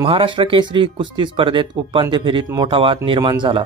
महाराष्ट्र केसरी कुस्ती स्पर्धेत उपांत्य फेरीत मोठा वाद निर्माण झाला।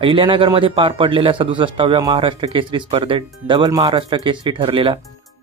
अहिल्यानगरमध्ये पार पडलेल्या 67व्या महाराष्ट्र केसरी स्पर्धेत डबल महाराष्ट्र केसरी ठरलेला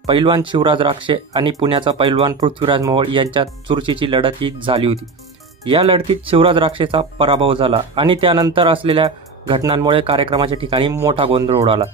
पैलवान शिवराज राक्षे आणि पुण्याचा पैलवान पृथ्वीराज मोहोळ यांच्यात चुरशीची लढत ही झाली होती। या लढतीत शिवराज राक्षेचा पराभव झाला आणि त्यानंतर असलेल्या घटनांमुळे कार्यक्रमाच्या ठिकाणी मोठा गोंधळ उडाला।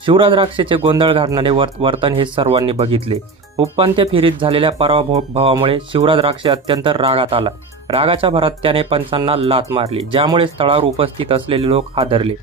शिवराज राक्षेचे गोंधळ घालणारे वर्तन हे सर्वांनी बघितले। उपांत्य फेरीत झालेल्या पराभवामुळे शिवराज राक्षे अत्यंत रागात आला। रागाच्या भरात त्याने पंचांना लाथ मारली, ज्यामुळे स्थळावर उपस्थित असलेले लोक हादरले।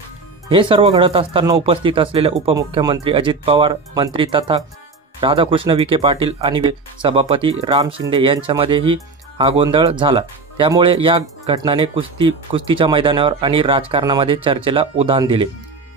हे सर्व घडत असताना उपस्थित असलेले उपमुख्यमंत्री अजित पवार, मंत्री तथा राधाकृष्ण विखे पाटील आणि सभापती राम शिंदे यांच्यामध्येही हा गोंधळ झाला। त्यामुळे या घटनेने कुस्तीच्या मैदानावर आणि राजकारणामध्ये चर्चेला उधाण दिले।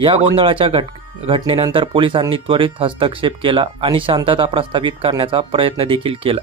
या गोंधळाच्या घटनेनंतर पोलिसांनी त्वरित हस्तक्षेप केला आणि शांतता प्रस्थापित करण्याचा प्रयत्न देखील केला।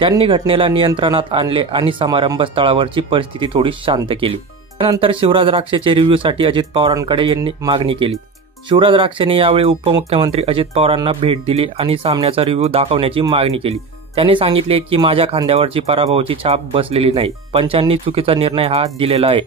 त्यांनी घटनेला नियंत्रणात आणले आणि समारंभ स्थळावरची परिस्थिती थोडी शांत केली। त्यानंतर शिवराज राक्षेचे रिव्ह्यूसाठी अजित पवारांकडे यांनी मागणी केली। शिवराज राक्षेने यावेळी उपमुख्यमंत्री अजित पवारांना भेट दिली आणि सामन्याचा रिव्ह्यू दाखवण्याची मागणी केली। त्यांनी सांगितले की माझ्या खांद्यावरची पराभवाची छाप बसलेली नाही। पंचांनी चुकीचा निर्णय हा दिलेला आहे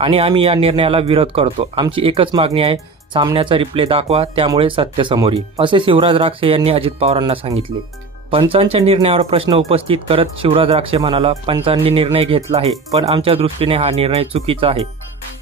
आणि आम्ही या निर्णयाला विरोध करतो। आमची एकच मागणी आहे, सामन्याचा रिप्ले दाखवा, त्यामुळे सत्य समोर येईल, असे शिवराज राक्षे यांनी अजित पवारांना सांगितले। पंचांच्या निर्णयावर प्रश्न उपस्थित करत शिवराज राक्षे म्हणाला, पंचांनी निर्णय घेतला आहे, पण आमच्या दृष्टीने हा निर्णय चुकीचा आहे।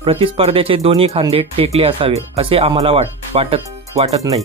प्रतिस्पर्ध्याचे दोन्ही खांदे टेकले असावे असे आम्हाला वाटत नाही,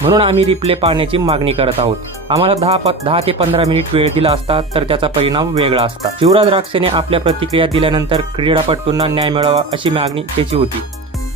म्हणून आम्ही रिप्ले पाहण्याची मागणी करत आहोत। आम्हाला 10 ते 15 मिनिट वेळ दिला असता तर त्याचा परिणाम वेगळा असता। शिवराज राक्षेने आपल्या प्रतिक्रिया दिल्यानंतर क्रीडापटूंना न्याय मिळावा अशी मागणी त्याची होती।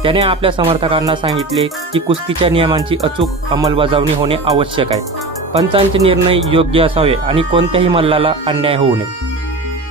त्याने आपल्या समर्थकांना सांगितले की कुस्तीच्या नियमांची अचूक अंमलबजावणी होणे आवश्यक आहे। पंचांचे निर्णय योग्य असावे आणि कोणत्याही मल्लाला अन्याय होऊ नये।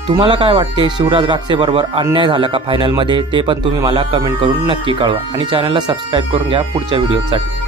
तुम्हाला काय वाटते, शिवराज राक्षे बरोबर अन्याय झाला का फायनलमध्ये? ते पण तुम्ही मला कमेंट करून नक्की कळवा आणि चॅनलला सबस्क्राईब करून घ्या पुढच्या व्हिडिओसाठी।